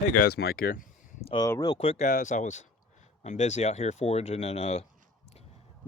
Hey guys, Mike here. Real quick, guys, I'm busy out here foraging and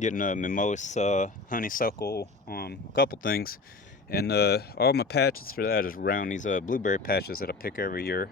getting a mimosa, honeysuckle, a couple things, and all my patches for that is around these blueberry patches that I pick every year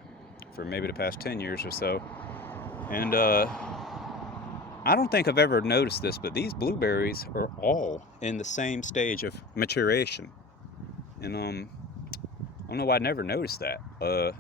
for maybe the past 10 years or so. And I don't think I've ever noticed this, but these blueberries are all in the same stage of maturation, and I don't know why I never noticed that.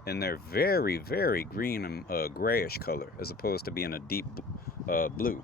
And they're very, very green and grayish color, as opposed to being a deep blue,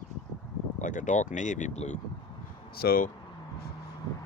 like a dark navy blue. So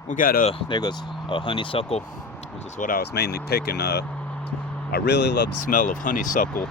we got there goes a honeysuckle, which is what I was mainly picking. I really love the smell of honeysuckle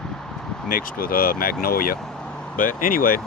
mixed with magnolia. But anyway,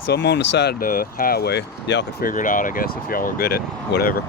so I'm on the side of the highway. Y'all can figure it out, I guess, if y'all are good at whatever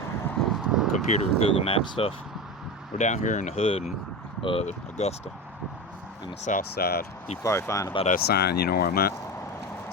computer, Google Maps stuff. We're down here in the hood in Augusta, in the south side. You probably find about that sign, you know where I'm at.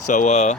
So,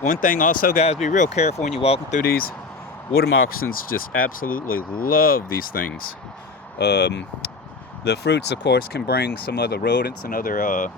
one thing also, guys, be real careful when you're walking through these. Water moccasins just absolutely love these things. The fruits, of course, can bring some other rodents and other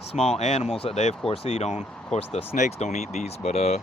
small animals that they, of course, eat on. Of course, the snakes don't eat these, but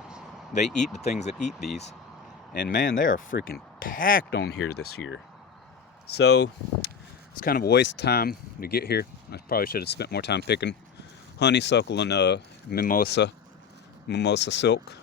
they eat the things that eat these. And man, they are freaking packed on here this year. So it's kind of a waste of time to get here. I probably should have spent more time picking honeysuckle and mimosa silk.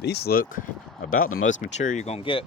These look about the most mature you're gonna get.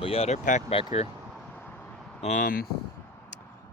But yeah, they're packed back here.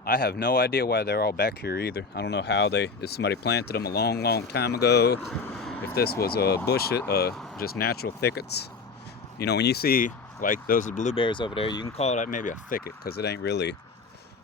I have no idea why they're all back here either. I don't know how if somebody planted them a long, long time ago. If this was a bush, just natural thickets. You know, when you see like those blueberries over there, you can call that maybe a thicket because it ain't really.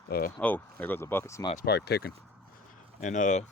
Oh, there goes the bucket. Somebody's probably picking. And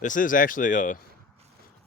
this is actually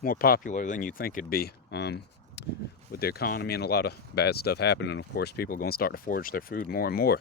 more popular than you think it'd be. With the economy and a lot of bad stuff happening, of course, people are going to start to forage their food more and more.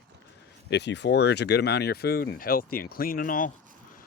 If you forage a good amount of your food and healthy and clean and all,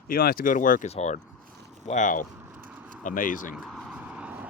you don't have to go to work as hard. Wow, amazing.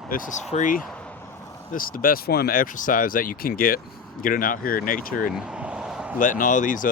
This is free. This is the best form of exercise that you can get, getting out here in nature and letting all these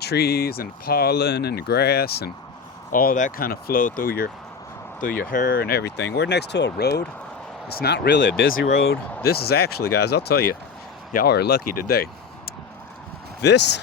trees and pollen and the grass and all that kind of flow through your hair and everything. We're next to a road. It's not really a busy road. This is actually, guys, I'll tell you, y'all are lucky today. This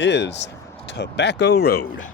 is Tobacco Road.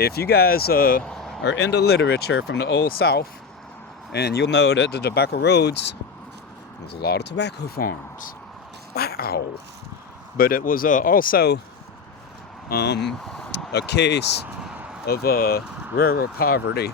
If you guys are into literature from the old South, and you'll know that the tobacco roads, there's a lot of tobacco farms. Wow. But it was also a case of rural poverty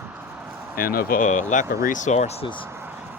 and of lack of resources.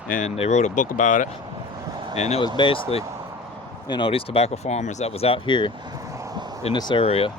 And they wrote a book about it. And it was basically, these tobacco farmers that was out here in this area.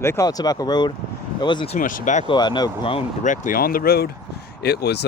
They call it Tobacco Road. There wasn't too much tobacco I know grown directly on the road. It was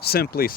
simply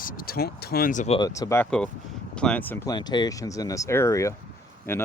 tons of tobacco plants and plantations in this area. And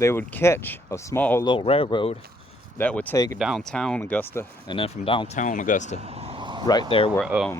they would catch a small little railroad that would take it downtown Augusta, and then from downtown Augusta, right there where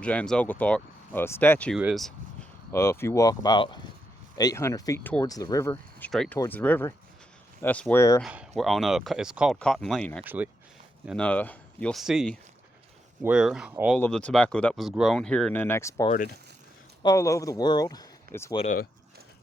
James Oglethorpe statue is, if you walk about 800 feet towards the river, straight towards the river, that's where we're on it's called Cotton Lane actually, and you'll see where all of the tobacco that was grown here and then exported all over the world. It's what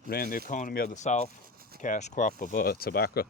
ran the economy of the South, cash crop of tobacco,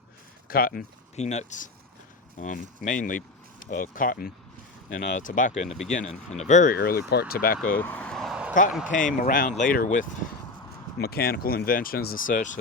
cotton, peanuts, mainly cotton and tobacco in the beginning. In the very early part, tobacco. Cotton came around later with mechanical inventions and such.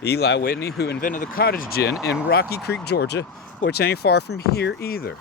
Eli Whitney, who invented the cottage gin in Rocky Creek, Georgia, which ain't far from here either.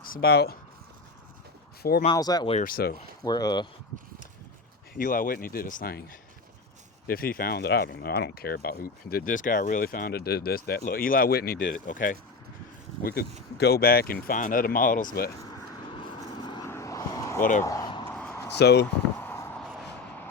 It's about 4 miles that way or so, where Eli Whitney did his thing. If he found it, I don't know. I don't care about who. Did this guy really found it? Did this, that? Look, Eli Whitney did it, okay? We could go back and find other models, but whatever. So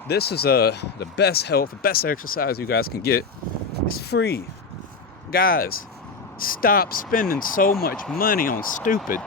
this is the best health, the best exercise you guys can get. It's free. Guys, stop spending so much money on stupid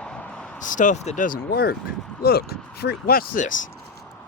stuff that doesn't work. Look, free. Watch this.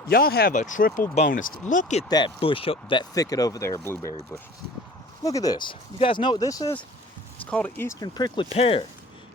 Y'all have a triple bonus. Look at that bush, that thicket over there, blueberry bushes. Look at this. You guys know what this is? It's called an eastern prickly pear.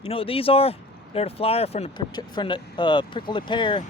You know what these are? They're the flower from the prickly pear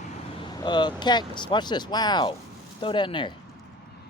cactus. Watch this. Wow. Throw that in there.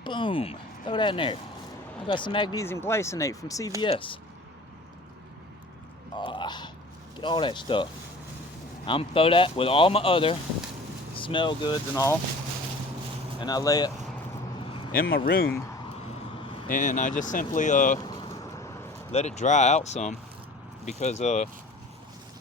Boom. Throw that in there. I got some magnesium glycinate from CVS. Get all that stuff. I'm throw that with all my other smell goods and all, and I lay it in my room, and I just simply let it dry out some, because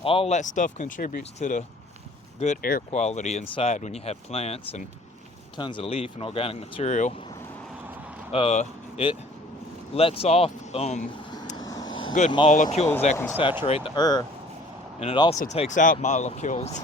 all that stuff contributes to the good air quality inside when you have plants and tons of leaf and organic material. It lets off good molecules that can saturate the air, and it also takes out molecules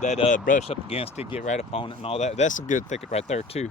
that brush up against it, get right up on it and all that. That's a good thicket right there too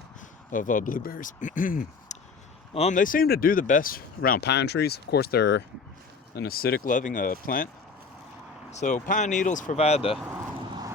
of blueberries. They seem to do the best around pine trees. Of course, they're an acidic loving plant, so pine needles provide the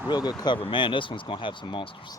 real good cover. Man, this one's gonna have some monsters.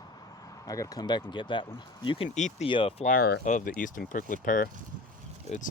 I gotta come back and get that one. You can eat the flower of the eastern prickly pear. It's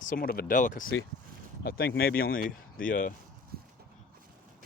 somewhat of a delicacy. I think maybe only the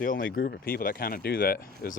only group of people that kind of do that is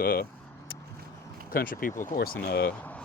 country people, of course, and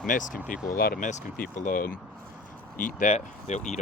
Mexican people. A lot of Mexican people eat that. They'll eat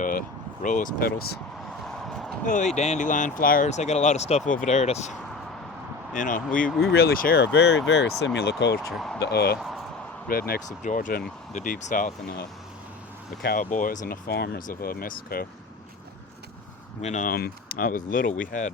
rose petals. They'll eat dandelion flowers. They got a lot of stuff over there. That's, you know, we really share a very, very similar culture. The rednecks of Georgia and the deep south, and the cowboys and the farmers of Mexico. When I was little, we had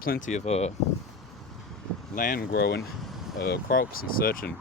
plenty of land growing, crops and such, and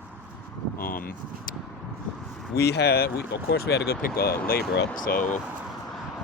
we of course we had to go pick labor up, so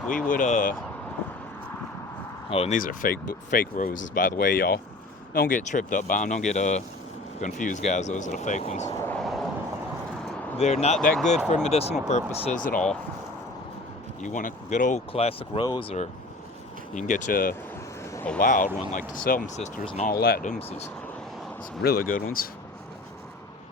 we would oh, and these are fake roses, by the way, y'all. Don't get tripped up by them. Don't get confused, guys. Those are the fake ones. They're not that good for medicinal purposes at all. You want a good old classic rose, or you can get you a wild one like the Selma sisters and all that. Them is some really good ones.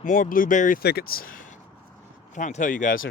More blueberry thickets. I'm trying to tell you guys,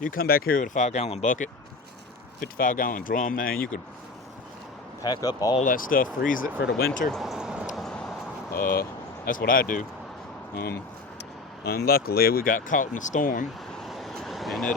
you come back here with a 5-gallon bucket, 55-gallon drum, man. You could pack up all that stuff, freeze it for the winter. That's what I do. Unluckily, we got caught in a storm, and it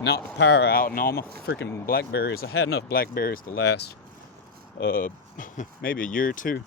knocked the power out, and all my freaking blackberries. I had enough blackberries to last maybe a year or two.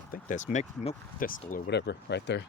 I think that's milk thistle or whatever right there.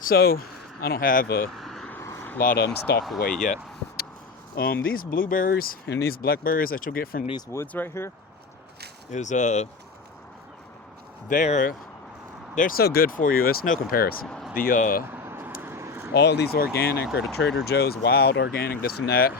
So I don't have a lot of them stocked away yet. These blueberries and these blackberries that you'll get from these woods right here is they're so good for you. It's no comparison. The all these organic, or the Trader Joe's wild organic, this and that.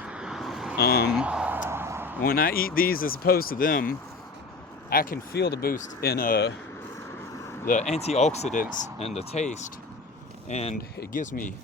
When I eat these as opposed to them, I can feel the boost in the antioxidants and the taste, and it gives me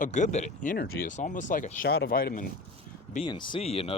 a good bit of energy. It's almost like a shot of vitamin B and C, and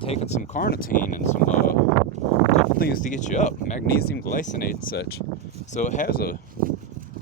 taking some carnitine and some couple things to get you up, magnesium glycinate and such. So it has a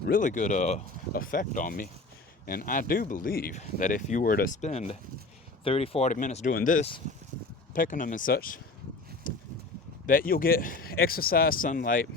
really good effect on me, and I do believe that if you were to spend 30-40 minutes doing this, picking them and such, that you'll get exercise, sunlight,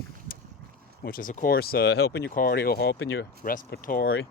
which is of course helping your cardio, helping your respiratory,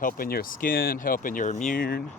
helping your skin, helping your immune.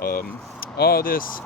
All this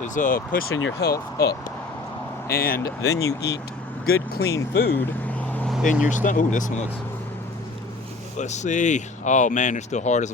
is pushing your health up, and then you eat good, clean food in your stomach. Ooh, this one looks. Let's see. Oh man, they're still hard as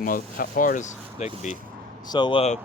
they could be. So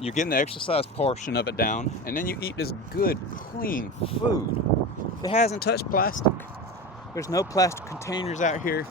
you're getting the exercise portion of it down, and then you eat this good, clean food. It hasn't touched plastic. There's no plastic containers out here.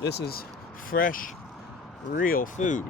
This is fresh, real food.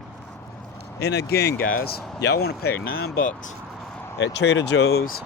And again, guys, y'all want to pay $9 at Trader Joe's.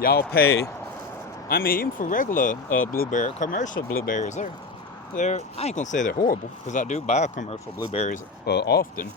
Y'all pay, I mean, even for regular commercial blueberries, they're, I ain't gonna say they're horrible, because I do buy commercial blueberries often,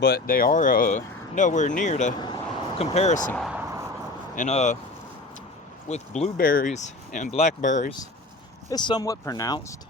but they are nowhere near the comparison. And with blueberries and blackberries, it's somewhat pronounced,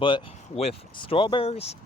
but with strawberries,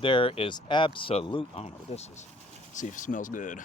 there is absolute, I don't know what this is. Let's see if it smells good.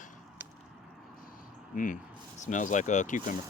It smells like a cucumber.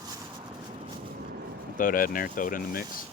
I'll throw that in there, throw it in the mix.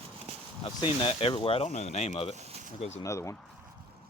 I've seen that everywhere. I don't know the name of it. There goes another one.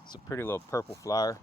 It's a pretty little purple flower.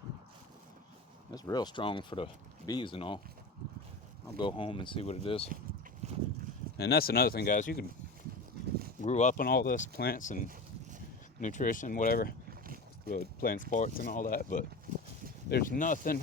It's real strong for the bees and all. I'll go home and see what it is. And that's another thing, guys. You can grew up on all this plants and nutrition, whatever, playing sports and all that, but there's nothing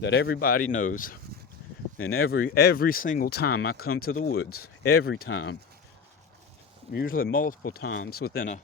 that everybody knows. And every single time I come to the woods, every time, usually multiple times within a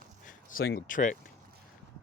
single trek,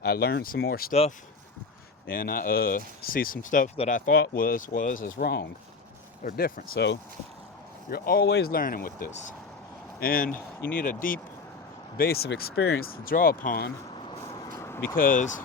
I learn some more stuff, and I see some stuff that I thought was wrong or different. So you're always learning with this, and you need a deep base of experience to draw upon, because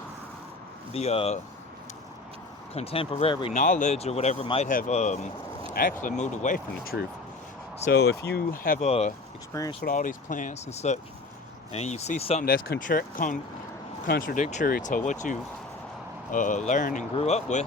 the contemporary knowledge or whatever might have actually moved away from the truth. So if you have experience with all these plants and such, and you see something that's contradictory to what you learned and grew up with,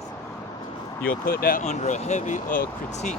you'll put that under a heavy critique,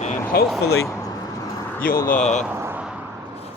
and hopefully you'll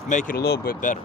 make it a little bit better.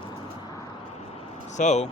So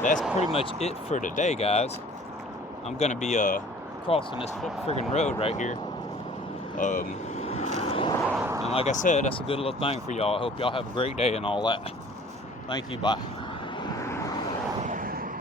that's pretty much it for today, guys. I'm gonna be crossing this friggin' road right here. And like I said, that's a good little thing for y'all. I hope y'all have a great day and all that. Thank you. Bye.